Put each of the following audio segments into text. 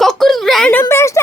కొక్కురు random best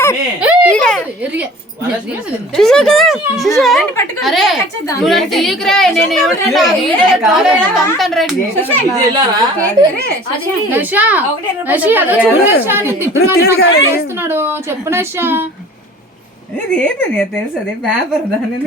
చెప్పనషా తెలుసు అదే paper దాని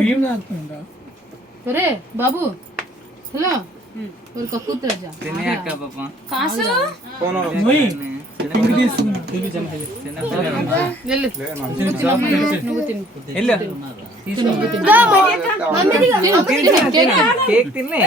బాబు హలో కూతురు కేక్ తిన్నే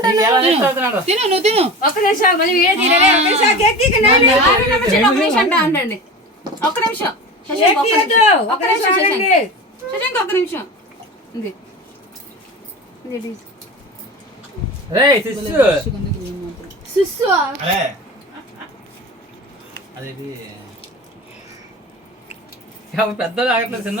పెద్దలు ఆగట్లేదు చిన్న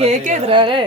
కేక్ ఎదురా రే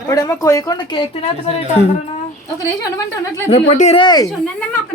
ఇప్పుడేమో కోయకుండా కేక్ తినేస్తున్నారు. ఒక నిమిషం ఉండమంటే ఉండట్లేదు.